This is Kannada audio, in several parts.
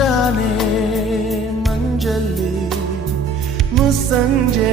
ಮುಂಜಾನೆ ಮಂಜಲ್ಲಿ ಮುಸ್ಸಂಜೆ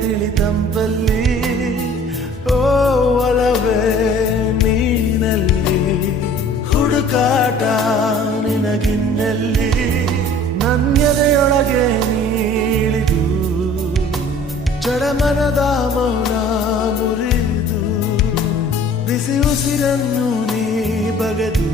ತಿಳಿತಂಪಲ್ಲಿ ಓ ಒಲವೇ ನೀನಲ್ಲಿ ಹುಡುಕಾಟ ನಿನಗಿನ್ನಲ್ಲಿ ನನ್ಯದೆಯೊಳಗೆ ನೀಳಿದು ಚಡಮನದ ಮೌನ ಮುರಿದು ಬಿಸಿ ಉಸಿರನ್ನು ನೀ ಬಗೆದು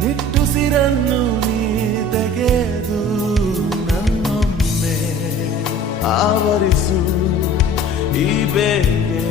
ನಿಟ್ಟುಸಿರನ್ನು ನೀ ತೆಗೆದು ನನ್ನೊಮ್ಮೆ ಆವರಿಸು ಈ ಬೇಗೆ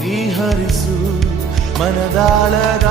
ನೀ ಹರಿಸು ಮನದಾಳದ